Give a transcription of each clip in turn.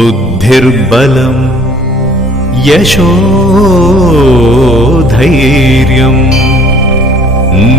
बुद्धिर्बलं यशोधैर्यम्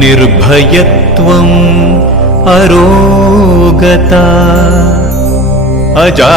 निर्भयत्वम् अरोगता अजाड्यं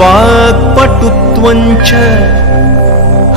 वाक्पटुत्वं च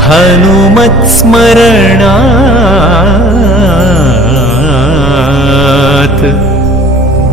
हनुमत्स्मरणात्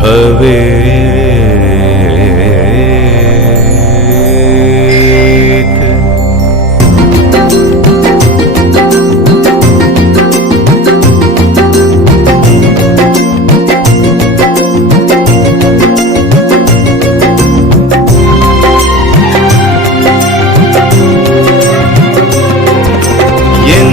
भवेत्।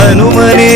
हनुमने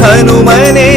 हनुमने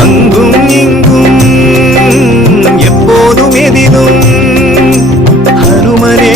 अंगुम इंगुम एप्पोदुम एदिलुम हनुमने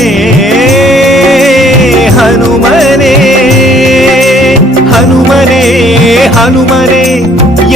हनुमने हनुमने हनुमने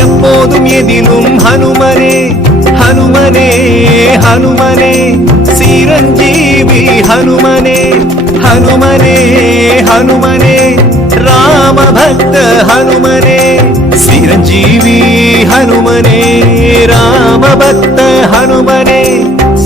एप्पोदुम एदिलुम हनुमने हनुमने हनुमने चिरंजीवी हनुमने हनुमने हनुमने राम भक्त हनुमने चिरंजीवी हनुमने राम भक्त हनुमने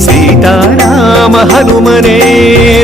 सीताराम हनुमने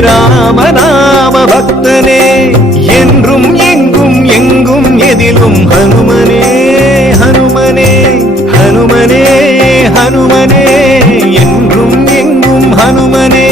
राम नाम भक्तने என்றும் எங்கும் எங்கும் எதிலும் हनुमने हनुमने हनुमने हनुमने என்றும் எங்கும் हनुमने।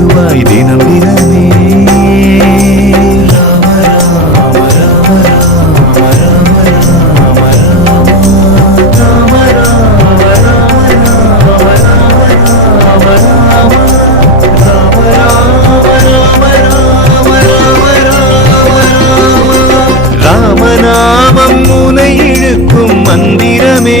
மந்திரமே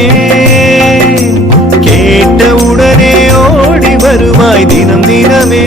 கேட்டவுடனே ஓடி வருவாய் தினம் தினமே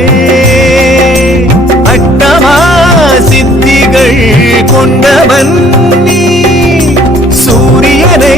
அட்டமா சித்திகள் கொண்டவன் நீ சூரியனை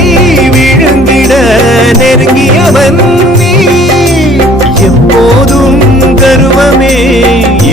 விழுங்கிட நெருங்கியவன் நீ எப்போதும் கர்வமே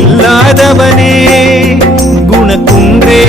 இல்லாதவனே குணக்குன்றே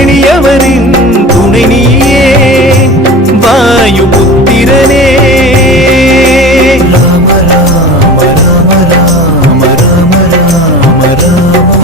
எளியவனின் துணை நீயே वायु पुत्तिरने राम राम राम राम राम राम राम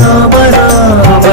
राम राम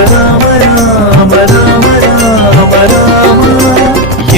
राम राम राम राम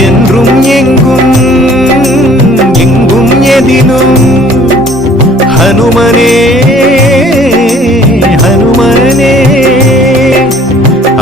என்றும் எங்கும் எங்கும் எதிலும் हनुमने हनुमने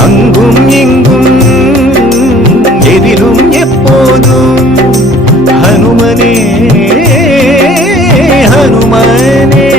அங்கும் எங்கும் எதிலும் எப்போதும் हनुमने हनुमने।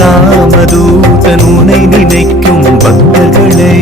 ராமதூதன் உன்னை நினைக்கும் பக்தர்களை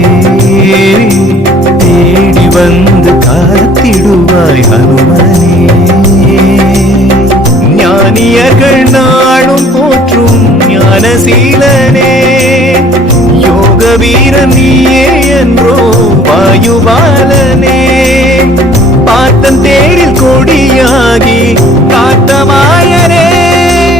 தேடி வந்து காத்திடுவாய் हनुमने ஞானியர்கள் நாளும் போற்றும் ஞானசீலனே யோக வீரன் நீயே என்றோ வாயுபாலனே பார்த்தன் தேரில் கொடியாகி காத்தமாயனே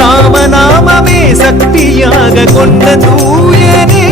ராமநாமமே சக்தியாக கொண்ட தூயனே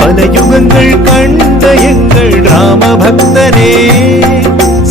பல யுகங்கள் கண்ட எங்கள் ராம பக்தனே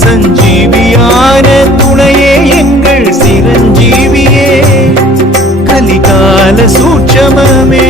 சஞ்சீவியான துணையே எங்கள் சிரஞ்சீவியே கலிகால சூட்சமமே